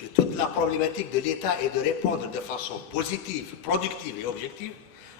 que toute la problématique de l'État est de répondre de façon positive, productive et objective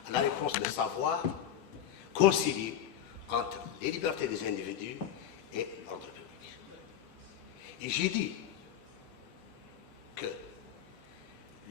à la réponse de savoir concilier entre les libertés des individus et l'ordre public. Et j'ai dit que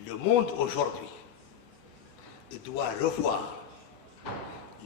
le monde aujourd'hui doit revoir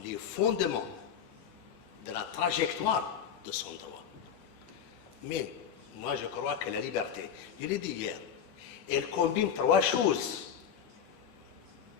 les fondements de la trajectoire de son droit. Mais moi, je crois que la liberté, je l'ai dit hier, elle combine trois choses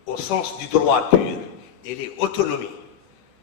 au sens du droit pur. Elle est autonomie.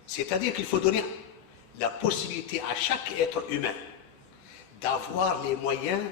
C'est-à-dire qu'il faut donner la possibilité à chaque être humain d'avoir les moyens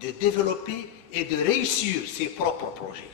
de développer et de réussir ses propres projets.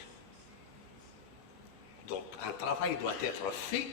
Donc, un travail doit être fait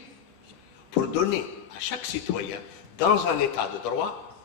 pour donner à chaque citoyen, dans un état de droit,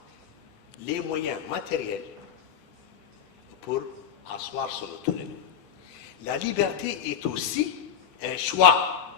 les moyens matériels pour asseoir son autonomie. La liberté est aussi un choix.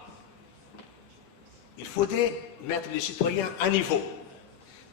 Il faudrait mettre les citoyens à niveau,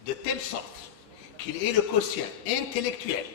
de telle sorte qu'il ait le quotient intellectuel,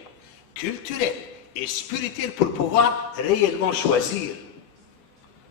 culturel et spirituel pour pouvoir réellement choisir.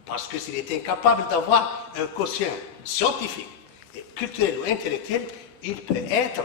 Parce que s'il est incapable d'avoir un quotient scientifique, et culturel ou intellectuel, il peut être,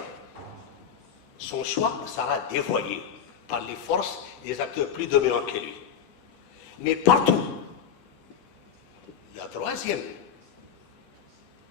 son choix sera dévoyé par les forces et les acteurs plus dominants que lui. Mais partout, le troisième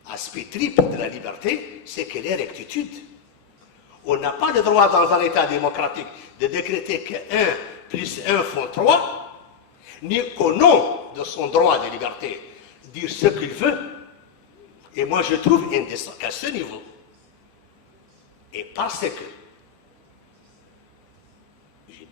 aspect triple de la liberté, c'est qu'elle est rectitude. On n'a pas le droit dans un État démocratique de décréter que 1 plus 1 font 3, ni qu'au nom de son droit de liberté, dire ce qu'il veut. Et moi, je trouve indécent qu'à ce niveau, et parce que,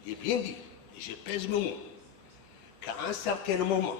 j'ai bien dit, et je pèse mes mots, qu'à un certain moment,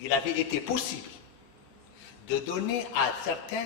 il avait été possible de donner à certains,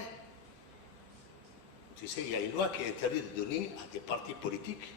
tu sais, il y a une loi qui interdit de donner à des partis politiques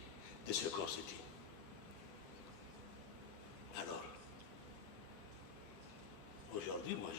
de se constituer. Alors, aujourd'hui, moi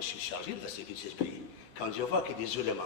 je suis chargé de la sécurité de ce pays. Quand je vois qu'il y a des éléments,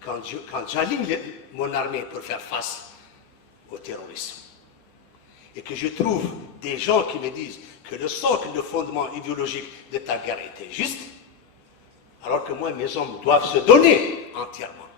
quand j'aligne mon armée pour faire face au terrorisme, et que je trouve des gens qui me disent que le socle, le fondement idéologique de ta guerre était juste, alors que moi, mes hommes doivent se donner entièrement.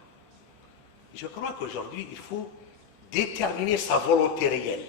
Je crois qu'aujourd'hui, il faut déterminer sa volonté réelle.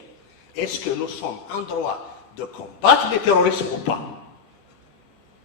Est-ce que nous sommes en droit de combattre le terrorisme ou pas?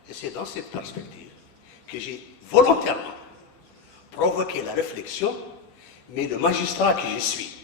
Et c'est dans cette perspective que j'ai volontairement provoqué la réflexion, mais le magistrat que je suis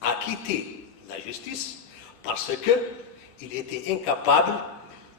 a quitté la justice parce qu'il était incapable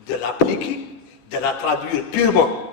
de l'appliquer, de la traduire purement.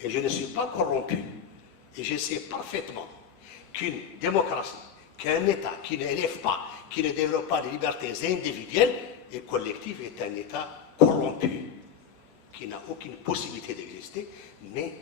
Et je ne suis pas corrompu. Et je sais parfaitement qu'une démocratie, qu'un État qui n'élève pas, qui ne développe pas les libertés individuelles et collectives est un État corrompu, qui n'a aucune possibilité d'exister, mais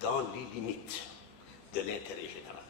dans les limites de l'intérêt général.